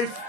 wife,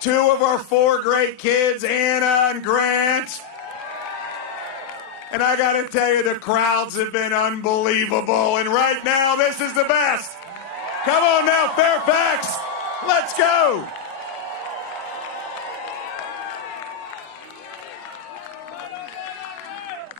2 of our 4 great kids, Anna and Grant. And I gotta tell you, the crowds have been unbelievable. And right now, this is the best. Come on now, Fairfax, let's go.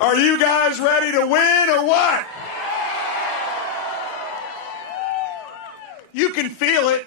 Are you guys ready to win or what? You can feel it.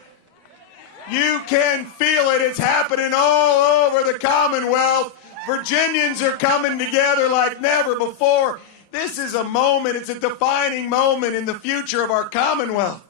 You can feel it. It's happening all over the Commonwealth. Virginians are coming together like never before. This is a moment, it's a defining moment in the future of our Commonwealth.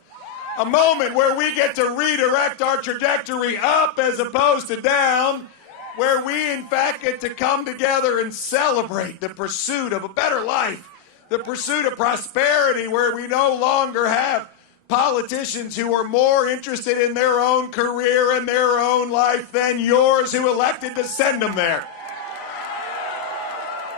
A moment where we get to redirect our trajectory up as opposed to down, where we in fact get to come together and celebrate the pursuit of a better life, the pursuit of prosperity, where we no longer have politicians who are more interested in their own career and their own life than yours who elected to send them there.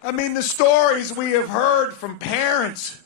I mean, the stories we have heard from parents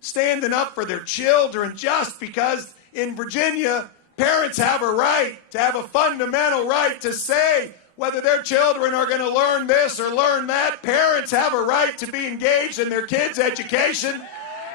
standing up for their children just because in Virginia, parents have a right to have a fundamental right to say whether their children are going to learn this or learn that. Parents have a right to be engaged in their kids' education,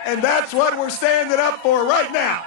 and that's what we're standing up for right now.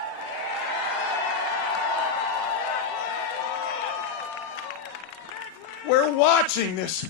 We're watching this.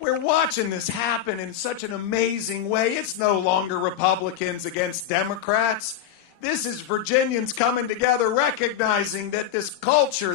We're watching this happen in such an amazing way. It's no longer Republicans against Democrats. This is Virginians coming together, recognizing that this culture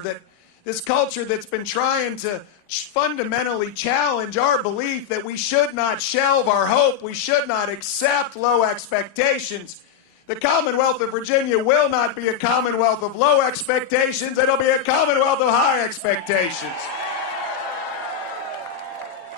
that's been trying to fundamentally challenge our belief that we should not shelve our hope, we should not accept low expectations. The Commonwealth of Virginia will not be a Commonwealth of low expectations. It'll be a Commonwealth of high expectations.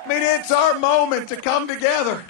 I mean, it's our moment to come together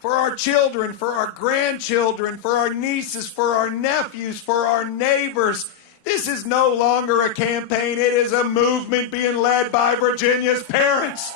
for our children, for our grandchildren, for our nieces, for our nephews, for our neighbors. This is no longer a campaign. It is a movement being led by Virginia's parents.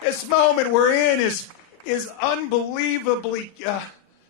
This moment we're in is unbelievably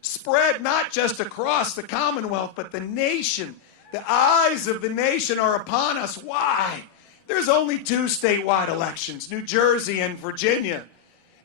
spread not just across the Commonwealth, but the nation. The eyes of the nation are upon us. Why? There's only 2 statewide elections, New Jersey and Virginia.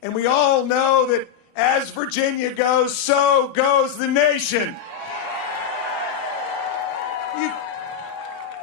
And we all know that as Virginia goes, so goes the nation.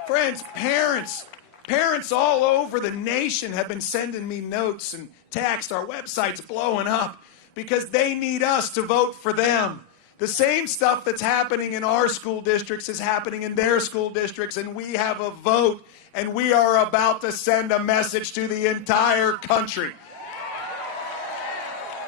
Friends, parents all over the nation have been sending me notes and texts. Our website's blowing up because they need us to vote for them. The same stuff that's happening in our school districts is happening in their school districts, and we have a vote, and we are about to send a message to the entire country.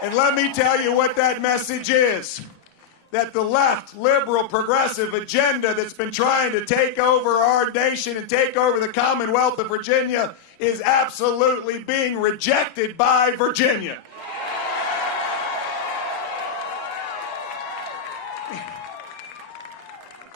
And let me tell you what that message is. That the left, liberal, progressive agenda that's been trying to take over our nation and take over the Commonwealth of Virginia is absolutely being rejected by Virginia.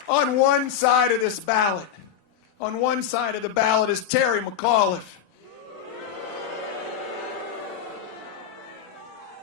On one side of this ballot, on one side of the ballot is Terry McAuliffe.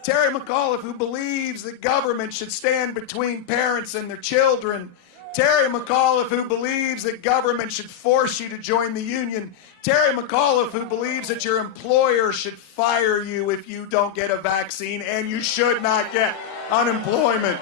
Terry McAuliffe, who believes that government should stand between parents and their children. Terry McAuliffe, who believes that government should force you to join the union. Terry McAuliffe, who believes that your employer should fire you if you don't get a vaccine and you should not get unemployment.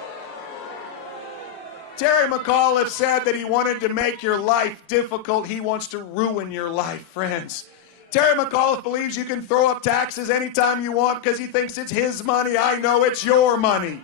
Terry McAuliffe said that he wanted to make your life difficult. He wants to ruin your life, friends. Terry McAuliffe believes you can throw up taxes anytime you want because he thinks it's his money. I know it's your money.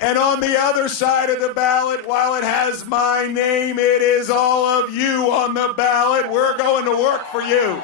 And on the other side of the ballot, while it has my name, it is all of you on the ballot. We're going to work for you.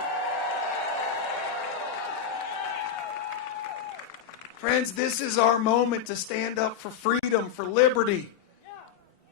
Friends, this is our moment to stand up for freedom, for liberty,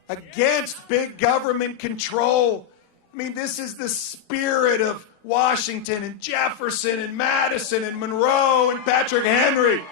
against big government control. I mean, this is the spirit of Washington and Jefferson and Madison and Monroe and Patrick Henry.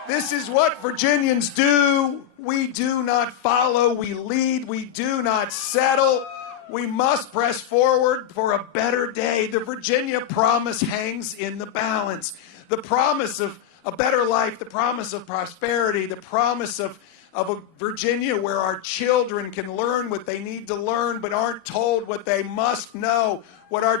This is what Virginians do. We do not follow, we lead, we do not settle. We must press forward for a better day. The Virginia promise hangs in the balance. The promise of a better life, the promise of prosperity, the promise of a Virginia where our children can learn what they need to learn but aren't told what they must know, what our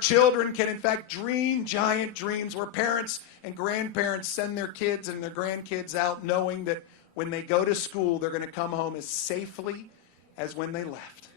children can in fact dream giant dreams, where parents and grandparents send their kids and their grandkids out knowing that when they go to school, they're going to come home as safely as when they left.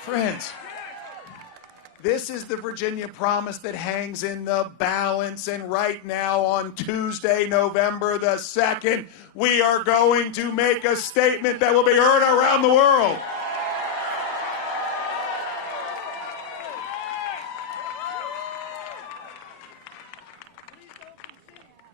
Friends, this is the Virginia promise that hangs in the balance, and right now on Tuesday, November the 2nd, we are going to make a statement that will be heard around the world.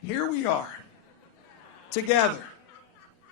Here we are, together,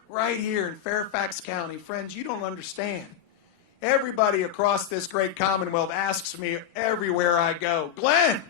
right here in Fairfax County. Friends, you don't understand. Everybody across this great Commonwealth asks me everywhere I go, Glenn,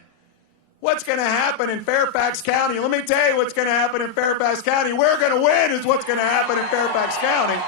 what's going to happen in Fairfax County? Let me tell you what's going to happen in Fairfax County. We're going to win is what's going to happen in Fairfax County.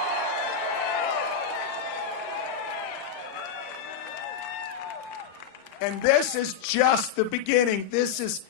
And this is just the beginning. This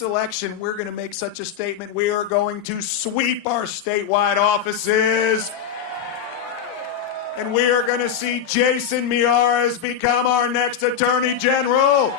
election, we're going to make such a statement. We are going to sweep our statewide offices. And we are going to see Jason Miyares become our next Attorney General.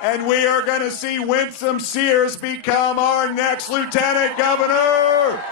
And we are going to see Winsome Sears become our next Lieutenant Governor.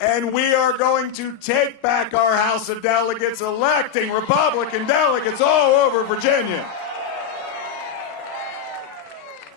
And we are going to take back our House of Delegates, electing Republican delegates all over Virginia.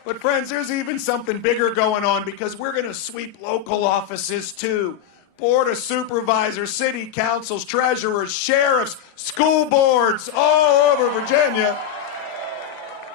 But friends, there's even something bigger going on, because we're going to sweep local offices too. Board of Supervisors, city councils, treasurers, sheriffs, school boards all over Virginia.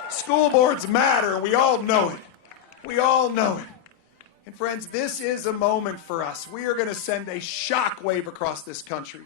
School boards matter. We all know it. We all know it. And friends, this is a moment for us. We are going to send a shockwave across this country.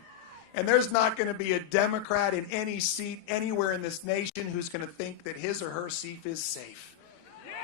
And there's not going to be a Democrat in any seat anywhere in this nation who's going to think that his or her seat is safe.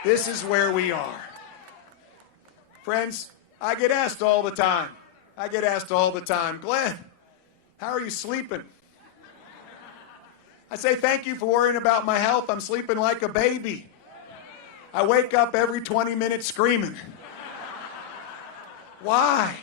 This is where we are. Friends, I get asked all the time. Glenn, how are you sleeping? I say, thank you for worrying about my health. I'm sleeping like a baby. I wake up every 20 minutes screaming. Why?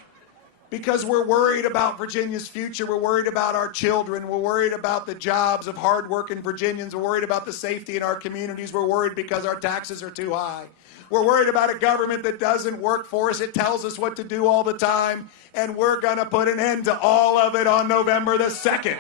Because we're worried about Virginia's future. We're worried about our children. We're worried about the jobs of hardworking Virginians. We're worried about the safety in our communities. We're worried because our taxes are too high. We're worried about a government that doesn't work for us. It tells us what to do all the time. And we're going to put an end to all of it on November the 2nd.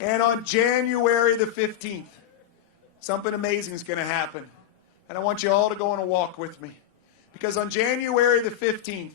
And on January the 15th, something amazing is going to happen. And I want you all to go on a walk with me. Because on January the 15th,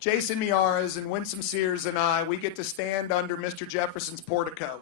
Jason Miyares and Winsome Sears and I, we get to stand under Mr. Jefferson's portico.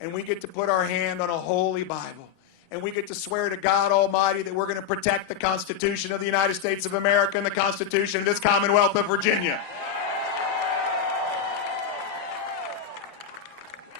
And we get to put our hand on a holy Bible. And we get to swear to God Almighty that we're going to protect the Constitution of the United States of America and the Constitution of this Commonwealth of Virginia.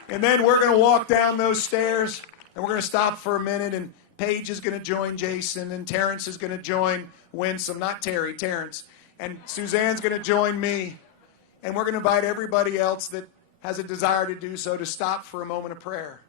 And then we're going to walk down those stairs, and we're going to stop for a minute, and Paige is going to join Jason, and Terrence is going to join Winsome, not Terry, Terrence. And Suzanne's going to join me. And we're going to invite everybody else that has a desire to do so to stop for a moment of prayer.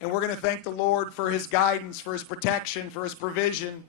And we're going to thank the Lord for his guidance, for his protection, for his provision,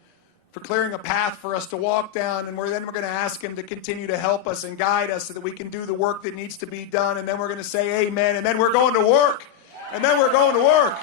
for clearing a path for us to walk down. And then we're going to ask him to continue to help us and guide us so that we can do the work that needs to be done. And then we're going to say amen. And then we're going to work. And then we're going to work.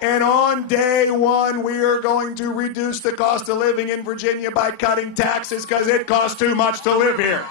And on day one, we are going to reduce the cost of living in Virginia by cutting taxes, because it costs too much to live here.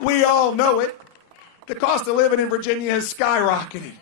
We all know it. The cost of living in Virginia has skyrocketed.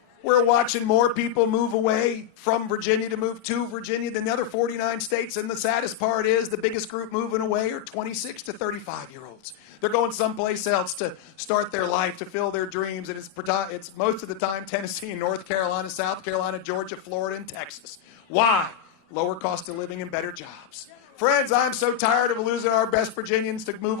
We're watching more people move away from Virginia to move to Virginia than the other 49 states. And the saddest part is the biggest group moving away are 26 to 35-year-olds. They're going someplace else to start their life, to fill their dreams. And it's most of the time Tennessee and North Carolina, South Carolina, Georgia, Florida, and Texas. Why? Lower cost of living and better jobs. Friends, I'm so tired of losing our best Virginians to move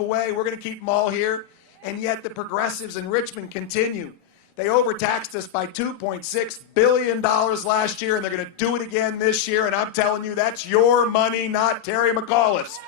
away. We're going to keep them all here. And yet the progressives in Richmond continue. They overtaxed us by $2.6 billion last year, and they're going to do it again this year. And I'm telling you, that's your money, not Terry McAuliffe's.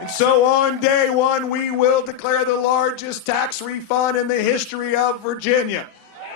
And so on day one, we will declare the largest tax refund in the history of Virginia.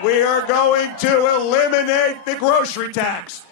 We are going to eliminate the grocery tax.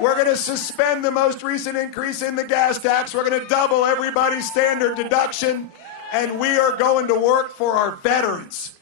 We're going to suspend the most recent increase in the gas tax. We're going to double everybody's standard deduction. And we are going to work for our veterans.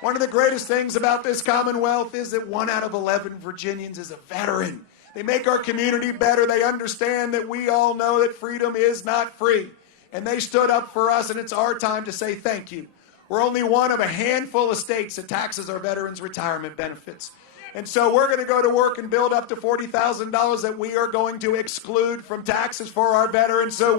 One of the greatest things about this Commonwealth is that 1 out of 11 Virginians is a veteran. They make our community better. They understand that we all know that freedom is not free. And they stood up for us, and it's our time to say thank you. We're only one of a handful of states that taxes our veterans' retirement benefits. And so we're going to go to work and build up to $40,000 that we are going to exclude from taxes for our veterans so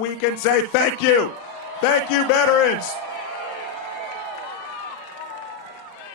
we can say thank you. Thank you, veterans.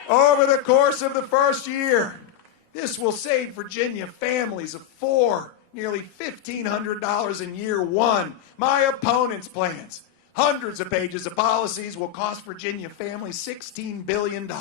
Over the course of the first year, this will save Virginia families of 4 nearly $1,500 in year one. My opponent's plans, hundreds of pages of policies, will cost Virginia families $16 billion.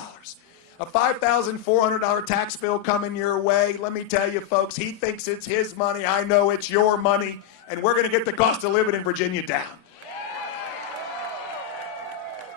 A $5,400 tax bill coming your way. Let me tell you, folks, he thinks it's his money. I know it's your money. And we're going to get the cost of living in Virginia down.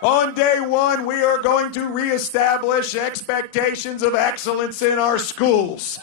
On day one, we are going to reestablish expectations of excellence in our schools.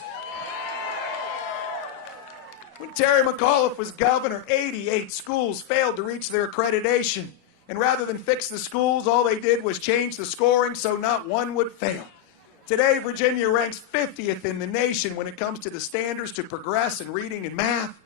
When Terry McAuliffe was governor, 88 schools failed to reach their accreditation. And rather than fix the schools, all they did was change the scoring so not one would fail. Today, Virginia ranks 50th in the nation when it comes to the standards to progress in reading and math.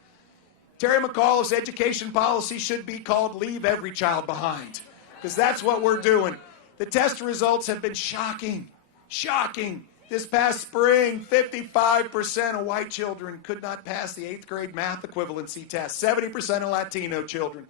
Terry McAuliffe's education policy should be called Leave Every Child Behind, because that's what we're doing. The test results have been shocking. Shocking. This past spring, 55% of white children could not pass the 8th grade math equivalency test. 70% of Latino children.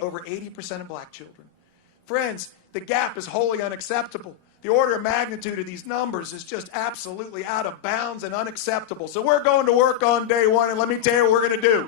Over 80% of black children. Friends, the gap is wholly unacceptable. The order of magnitude of these numbers is just absolutely out of bounds and unacceptable. So we're going to work on day one, and let me tell you what we're going to do.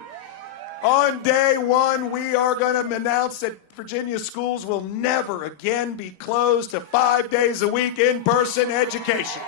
On day one, we are going to announce that Virginia schools will never again be closed to 5 days a week in-person education.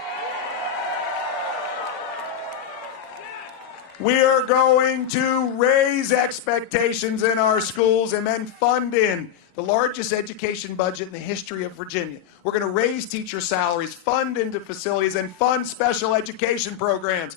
We are going to raise expectations in our schools and then fund in the largest education budget in the history of Virginia. We're going to raise teacher salaries, fund into facilities, and fund special education programs.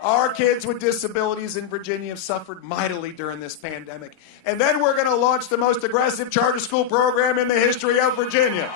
Our kids with disabilities in Virginia have suffered mightily during this pandemic. And then we're going to launch the most aggressive charter school program in the history of Virginia.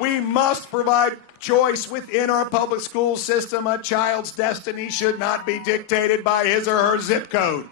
We must provide choice within our public school system. A child's destiny should not be dictated by his or her zip code.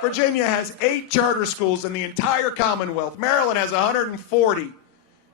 Virginia has 8 charter schools in the entire Commonwealth. Maryland has 140.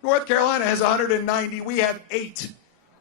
North Carolina has 190. We have 8.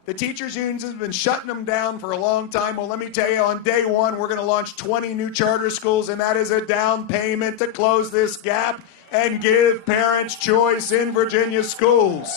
The teachers' unions have been shutting them down for a long time. Well, let me tell you, on day one, we're going to launch 20 new charter schools, and that is a down payment to close this gap and give parents choice in Virginia schools.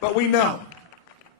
But we know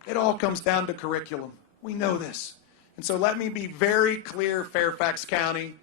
it all comes down to curriculum. We know this. And so let me be very clear, Fairfax County.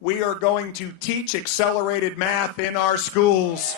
We are going to teach accelerated math in our schools.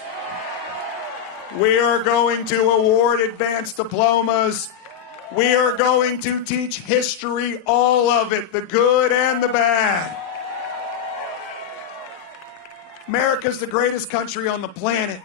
We are going to award advanced diplomas. We are going to teach history, all of it, the good and the bad. America's the greatest country on the planet.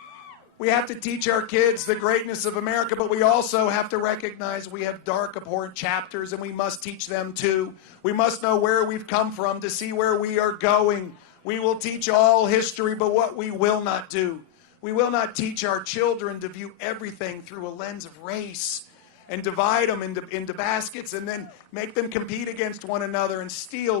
We have to teach our kids the greatness of America, but we also have to recognize we have dark, abhorrent chapters, and we must teach them too. We must know where we've come from to see where we are going. We will teach all history, but what we will not do, we will not teach our children to view everything through a lens of race and divide them into baskets and then make them compete against one another and steal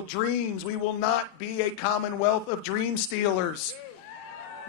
dreams. We will not be a commonwealth of dream stealers.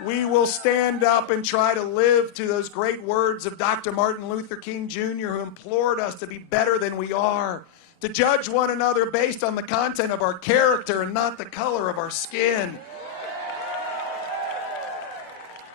We will stand up and try to live to those great words of Dr. Martin Luther King Jr., who implored us to be better than we are, to judge one another based on the content of our character and not the color of our skin.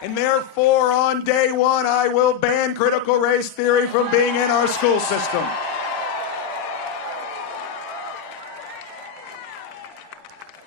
And therefore, on day one, I will ban critical race theory from being in our school system.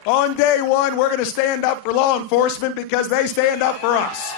On day one, we're going to stand up for law enforcement because they stand up for us.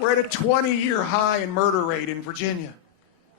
We're at a 20-year high in murder rate in Virginia.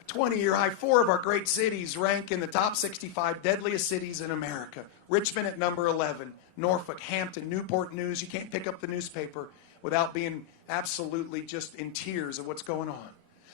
A 20-year high. 4 of our great cities rank in the top 65 deadliest cities in America. Richmond at number 11. Norfolk, Hampton, Newport News. You can't pick up the newspaper without being absolutely just in tears of what's going on.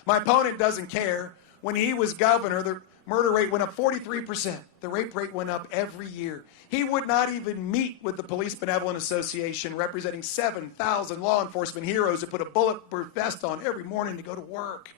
My opponent doesn't care. When he was governor, the murder rate went up 43%. The rape rate went up every year. He would not even meet with the Police Benevolent Association, representing 7,000 law enforcement heroes who put a bulletproof vest on every morning to go to work.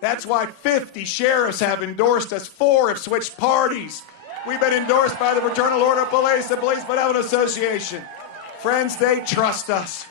That's why 50 sheriffs have endorsed us. 4 have switched parties. We've been endorsed by the Fraternal Order of Police, the Police Benevolent Association. Friends, they trust us.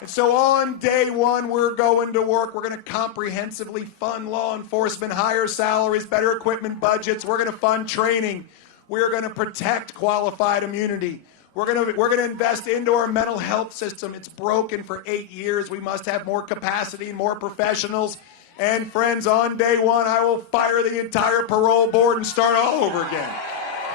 And so on day one, we're going to work. We're going to comprehensively fund law enforcement, higher salaries, better equipment budgets. We're going to fund training. We're going to protect qualified immunity. We're going to invest into our mental health system. It's broken for 8 years. We must have more capacity and more professionals. And friends, on day one, I will fire the entire parole board and start all over again.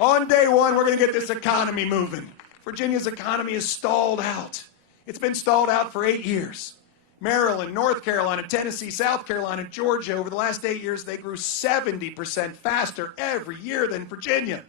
On day one, we're going to get this economy moving. Virginia's economy is stalled out. It's been stalled out for 8 years. Maryland, North Carolina, Tennessee, South Carolina, Georgia, over the last 8 years, they grew 70% faster every year than Virginia.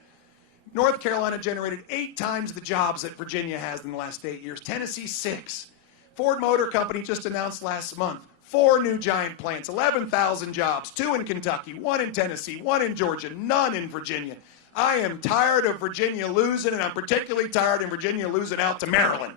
North Carolina generated 8 times the jobs that Virginia has in the last 8 years. Tennessee, 6. Ford Motor Company just announced last month 4 new giant plants, 11,000 jobs, 2 in Kentucky, 1 in Tennessee, 1 in Georgia, none in Virginia. I am tired of Virginia losing, and I'm particularly tired of Virginia losing out to Maryland.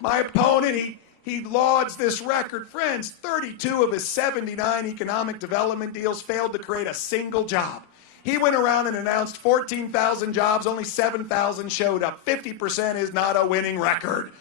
My opponent, he lauds this record. Friends, 32 of his 79 economic development deals failed to create a single job. He went around and announced 14,000 jobs, only 7,000 showed up. 50% is not a winning record.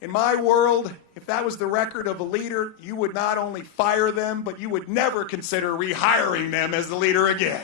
In my world, if that was the record of a leader, you would not only fire them, but you would never consider rehiring them as the leader again.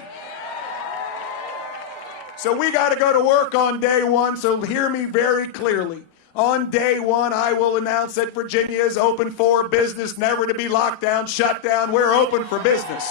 So we got to go to work on day one, so hear me very clearly. On day one, I will announce that Virginia is open for business, never to be locked down, shut down. We're open for business.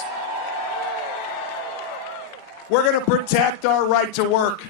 We're going to protect our right to work.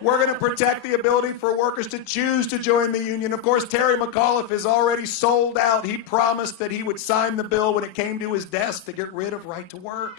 We're going to protect the ability for workers to choose to join the union. Of course, Terry McAuliffe is already sold out. He promised that he would sign the bill when it came to his desk to get rid of right to work.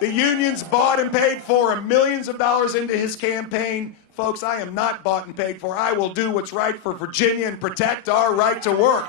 The unions bought and paid for him, millions of dollars into his campaign. Folks, I am not bought and paid for. I will do what's right for Virginia and protect our right to work.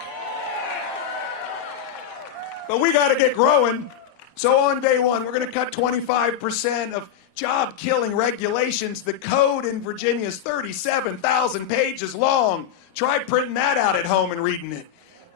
But we got to get growing. So on day one, we're going to cut 25% of job-killing regulations. The code in Virginia is 37,000 pages long. Try printing that out at home and reading it.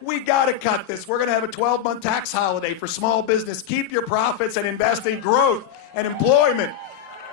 We got to cut this. We're going to have a 12-month tax holiday for small business. Keep your profits and invest in growth and employment.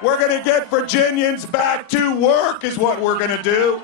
We're going to get Virginians back to work is what we're going to do.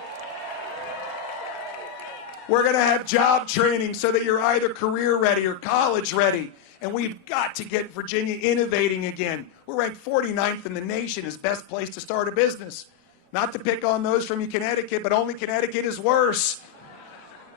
We're going to have job training so that you're either career ready or college ready. And we've got to get Virginia innovating again. We're ranked 49th in the nation as best place to start a business. Not to pick on those from Connecticut, but only Connecticut is worse.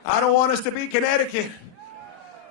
I don't want us to be Connecticut.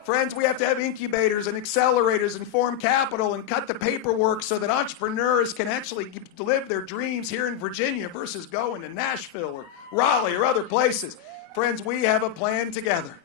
Friends, we have to have incubators and accelerators and form capital and cut the paperwork so that entrepreneurs can actually live their dreams here in Virginia versus going to Nashville or Raleigh or other places. Friends, we have a plan together.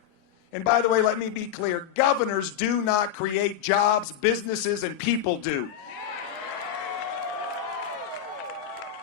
And by the way, let me be clear. Governors do not create jobs, businesses, and people do.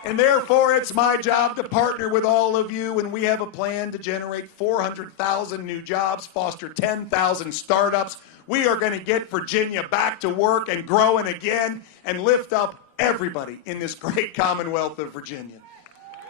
And therefore, it's my job to partner with all of you, and we have a plan to generate 400,000 new jobs, foster 10,000 startups. We are going to get Virginia back to work and growing again and lift up everybody in this great Commonwealth of Virginia.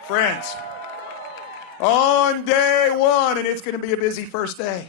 Friends, on day one, and it's going to be a busy first day.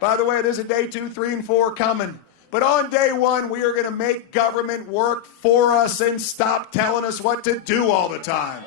By the way, there's a day 2, 3, and 4 coming. But on day one, we are going to make government work for us and stop telling us what to do all the time.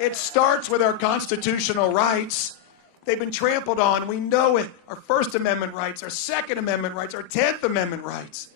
It starts with our constitutional rights. They've been trampled on. We know it. Our First Amendment rights, our Second Amendment rights, our 10th Amendment rights.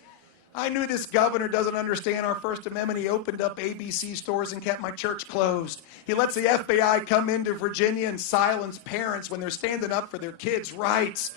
I knew this governor doesn't understand our First Amendment. He opened up ABC stores and kept my church closed. He lets the FBI come into Virginia and silence parents when they're standing up for their kids' rights.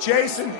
Jason,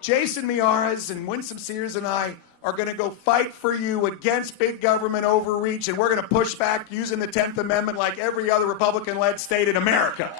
Jason Miyares and Winsome Sears and I are going to go fight for you against big government overreach, and we're going to push back using the 10th Amendment like every other Republican-led state in America.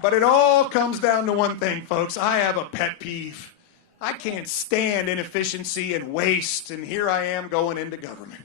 But it all comes down to one thing, folks. I have a pet peeve. I can't stand inefficiency and waste, and here I am going into government.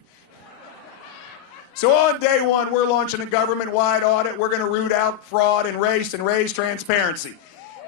So on day one, we're launching a government-wide audit. We're going to root out fraud and race and raise transparency.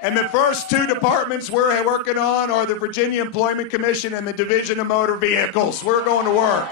And the first two departments we're working on are the Virginia Employment Commission and the Division of Motor Vehicles. We're going to work.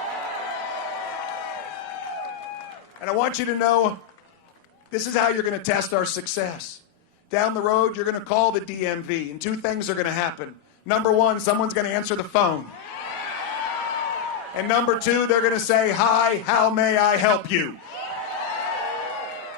And I want you to know, this is how you're going to test our success. Down the road, you're going to call the DMV, and two things are going to happen. Number one, someone's going to answer the phone. And number two, they're going to say, "Hi, how may I help you?"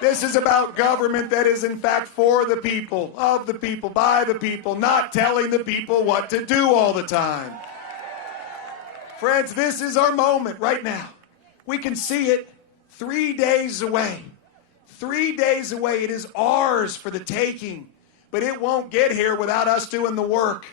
This is about government that is in fact for the people, of the people, by the people, not telling the people what to do all the time. Friends, this is our moment right now. We can see it 3 days away. 3 days away. It is ours for the taking, but it won't get here without us doing the work.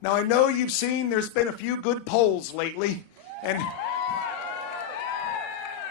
Now, I know you've seen there's been a few good polls lately. And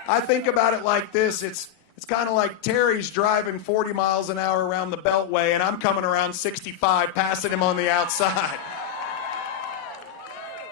I think about it like this. It's kind of like Terry's driving 40 miles an hour around the Beltway, and I'm coming around 65, passing him on the outside.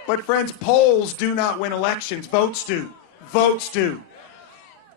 But friends, polls do not win elections. Votes do. Votes do.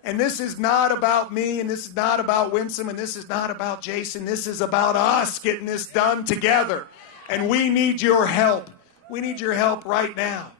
And this is not about me, and this is not about Winsome, and this is not about Jason. This is about us getting this done together. And we need your help. We need your help right now.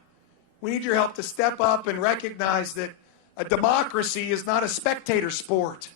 We need your help to step up and recognize that a democracy is not a spectator sport.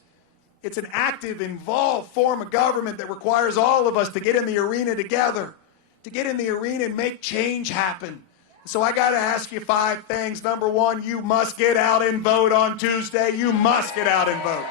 It's an active, involved form of government that requires all of us to get in the arena together, to get in the arena and make change happen. So I got to ask you 5 things. Number one, you must get out and vote on Tuesday. You must get out and vote.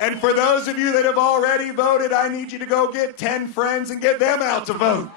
And for those of you that have already voted, I need you to go get 10 friends and get them out to vote.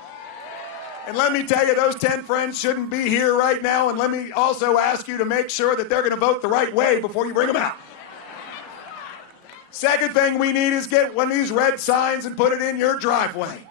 And let me tell you, those 10 friends shouldn't be here right now. And let me also ask you to make sure that they're going to vote the right way before you bring them out. Second thing we need is get one of these red signs and put it in your driveway.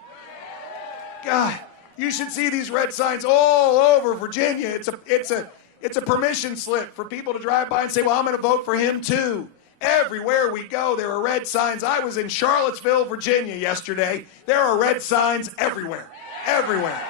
God, you should see these red signs all over Virginia. It's a permission slip for people to drive by and say, well, I'm going to vote for him too. Everywhere we go, there are red signs. I was in Charlottesville, Virginia yesterday. There are red signs everywhere. Everywhere.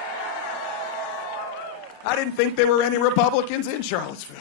I didn't think there were any Republicans in Charlottesville.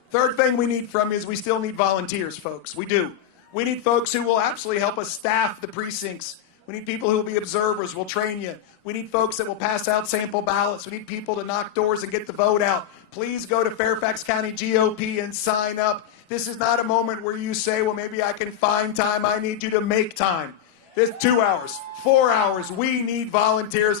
Third thing we need from you is we still need volunteers, folks. We do. We need folks who will absolutely help us staff the precincts. We need people who will be observers. We'll train you. We need folks that will pass out sample ballots. We need people to knock doors and get the vote out. Please go to Fairfax County GOP and sign up. This is not a moment where you say, well, maybe I can find time. I need you to make time. This 2 hours, 4 hours. We need volunteers.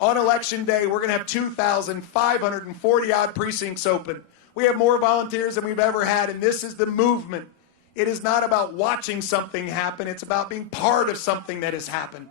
On Election Day, we're going to have 2,540-odd precincts open. We have more volunteers than we've ever had, and this is the movement. It is not about watching something happen. It's about being part of something that has happened.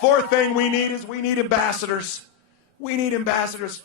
Fourth thing we need is we need ambassadors. We need ambassadors.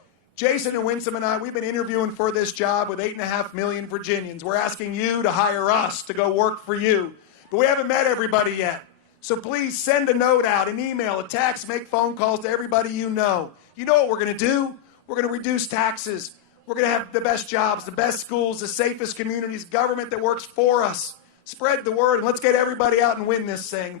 Jason and Winsome and I, we've been interviewing for this job with 8.5 million Virginians. We're asking you to hire us to go work for you. But we haven't met everybody yet. So please send a note out, an email, a text, make phone calls to everybody you know. You know what we're going to do? We're going to reduce taxes. We're going to have the best jobs, the best schools, the safest communities, government that works for us. Spread the word, and let's get everybody out and win this thing.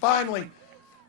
Finally,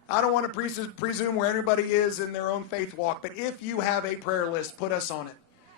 I don't want to presume where everybody is in their own faith walk, but if you have a prayer list, put us on it.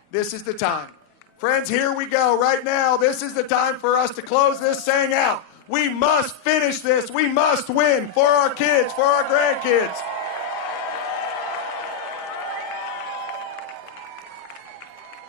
This is the time. Friends, here we go. Right now, this is the time for us to close this thing out. We must finish this. We must win for our kids, for our grandkids.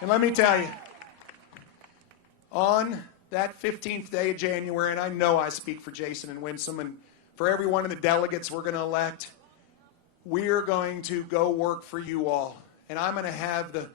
And let me tell you, on that 15th day of January, and I know I speak for Jason and Winsome and for every one of the delegates we're going to elect, we're going to go work for you all. And I'm going to have the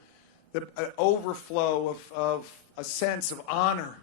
overflow of a sense of honor,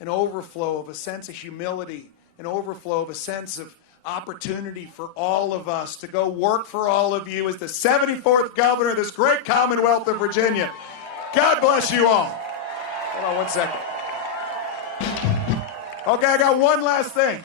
an overflow of a sense of humility, an overflow of a sense of opportunity for all of us to go work for all of you as the 74th governor of this great Commonwealth of Virginia. God bless you all. Hold on one second. Okay, I got one last thing.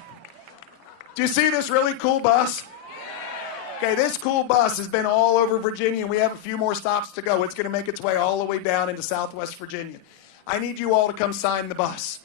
Do you see this really cool bus? Okay, this cool bus has been all over Virginia, and we have a few more stops to go. It's going to make its way all the way down into Southwest Virginia. I need you all to come sign the bus.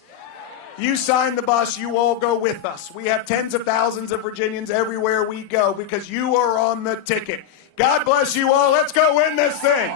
You sign the bus, you all go with us. We have tens of thousands of Virginians everywhere we go because you are on the ticket. God bless you all. Let's go win this thing.